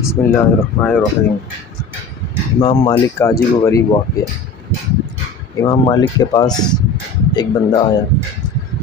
بسم اللہ الرحمن الرحیم۔ امام مالک کا عجیب و غریب واقعہ۔ امام مالک کے پاس ایک بندہ آیا،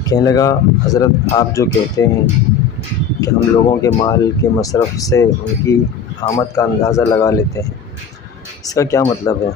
کہنے لگا حضرت آپ جو کہتے ہیں کہ ہم لوگوں کے مال کے مصرف سے ان کی آمد کا اندازہ لگا لیتے ہیں، اس کا کیا مطلب ہے؟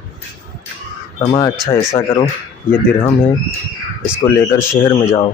فرمایا اچھا ایسا کرو، یہ درہم ہے، اس کو لے کر شہر میں جاؤ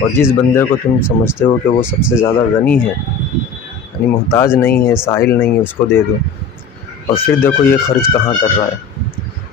اور جس بندے کو تم سمجھتے ہو کہ وہ سب سے زیادہ غنی ہے، یعنی محتاج نہیں ہے، سائل نہیں ہے، اس کو دے دو اور پھر دیکھو یہ خرچ کہاں کر رہا ہے۔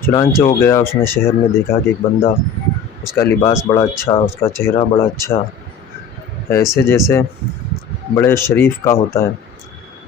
چنانچہ وہ گیا، اس نے شہر میں دیکھا کہ ایک بندہ، اس کا لباس بڑا اچھا، اس کا چہرہ بڑا اچھا، ایسے جیسے بڑے شریف کا ہوتا ہے،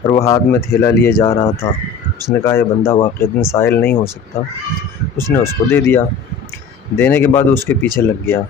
اور وہ ہاتھ میں تھیلا لیے جا رہا تھا۔ اس نے کہا یہ بندہ واقعتاً سائل نہیں ہو سکتا۔ اس نے اس کو دے دیا۔ دینے کے بعد اس کے پیچھے لگ گیا۔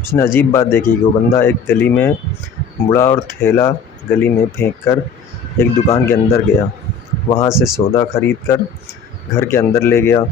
اس نے عجیب بات دیکھی کہ وہ بندہ ایک گلی میں مڑا اور تھیلا گلی میں پھینک کر ایک دکان کے اندر گیا، وہاں سے سودا خرید کر گھر کے اندر لے گیا۔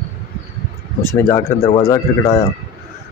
اس نے جا کر دروازہ کھٹکھٹایا۔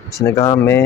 اس نے کہا میں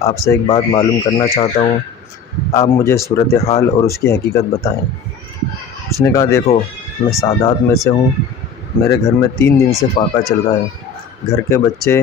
آپ سے ایک بات معلوم کرنا چاہتا ہوں، آپ مجھے صورتحال اور اس کی حقیقت بتائیں۔ اس نے کہا دیکھو میں سادات میں سے ہوں، میرے گھر میں 3 دن سے فاقہ چل رہا ہے، گھر کے بچے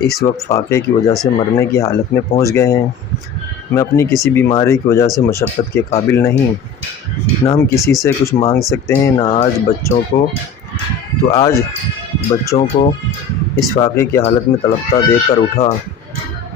اس وقت فاقے کی وجہ سے مرنے کی حالت میں پہنچ گئے ہیں، میں اپنی کسی بیماری کی وجہ سے مشقت کے قابل نہیں، نہ ہم کسی سے کچھ مانگ سکتے ہیں، نہ آج بچوں کو اس فاقے کی حالت میں تڑپتا دیکھ کر اٹھا۔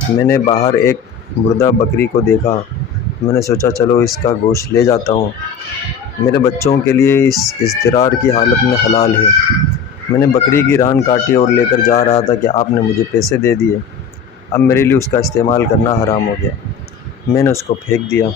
میں نے باہر ایک مردہ بکری کو دیکھا، میں نے سوچا چلو اس کا گوشت لے جاتا ہوں، میرے بچوں کے لیے اس اضطرار کی حالت میں حلال ہے۔ میں نے بکری کی ران کاٹی اور لے کر جا رہا تھا کہ آپ نے مجھے پیسے دے دیے، اب میرے لیے اس کا استعمال کرنا حرام ہو گیا، میں نے اس کو پھینک دیا۔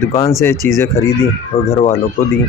دکان سے چیزیں خریدیں اور گھر والوں کو دیں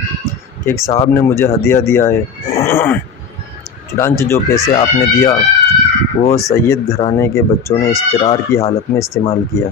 کہ ایک صاحب نے مجھے ہدیہ دیا ہے۔ چنانچہ جو پیسے آپ نے دیا وہ سید گھرانے کے بچوں نے اضطرار کی حالت میں استعمال کیا۔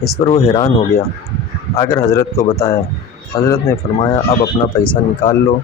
اس پر وہ حیران ہو گیا، آ کر حضرت کو بتایا۔ حضرت نے فرمایا اب اپنا پیسہ نکال لو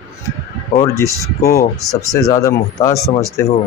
اور جس کو سب سے زیادہ محتاج سمجھتے ہو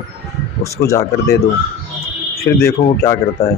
اس کو جا کر دے دو، پھر دیکھو وہ کیا کرتا ہے۔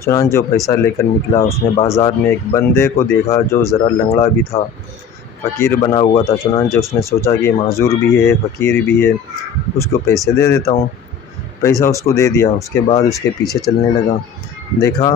چنانچہ وہ پیسہ لے کر نکلا۔ اس نے بازار میں ایک بندے کو دیکھا جو ذرا لنگڑا بھی تھا، فقیر بنا ہوا تھا۔ چنانچہ اس نے سوچا کہ یہ معذور بھی ہے، فقیر بھی ہے، اس کو پیسے دے دیتا ہوں۔ پیسہ اس کو دے دیا۔ اس کے بعد اس کے پیچھے چلنے لگا۔ دیکھا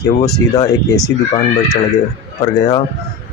کہ وہ سیدھا ایک ایسی دکان پر گیا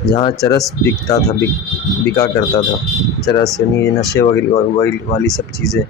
جہاں چرس بکا کرتا تھا، چرس یعنی نشے والی سب چیزیں۔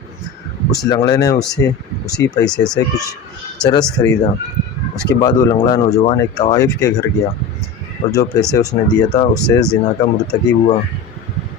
اس لنگڑے نے اسی پیسے سے کچھ چرس خریدا۔ اس کے بعد وہ لنگڑا نوجوان ایک طوائف کے گھر گیا اور جو پیسے اس نے دیا تھا اس سے زنا کا مرتکب ہوا۔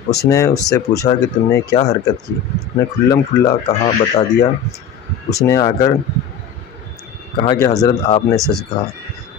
اس نے اس سے پوچھا کہ تم نے کیا حرکت کی؟ اس نے کھلم کھلا بتا دیا۔ اس نے آ کر کہا کہ حضرت آپ نے سچ کہا،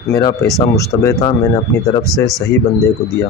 میرا پیسہ مشتبہ تھا، میں نے اپنی طرف سے صحیح بندے کو دیا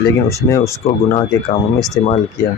لیکن اس نے اس کو گناہ کے کاموں میں استعمال کیا۔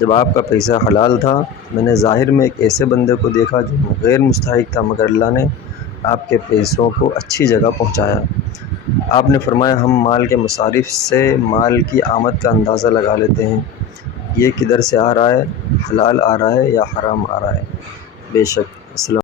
جب آپ کا پیسہ حلال تھا میں نے ظاہر میں ایک ایسے بندے کو دیکھا جو غیر مستحق تھا، مگر اللہ نے آپ کے پیسوں کو اچھی جگہ پہنچایا۔ آپ نے فرمایا ہم مال کے مصارف سے مال کی آمد کا اندازہ لگا لیتے ہیں، یہ کدھر سے آ رہا ہے، حلال آ رہا ہے یا حرام آ رہا ہے۔ بے شک السلام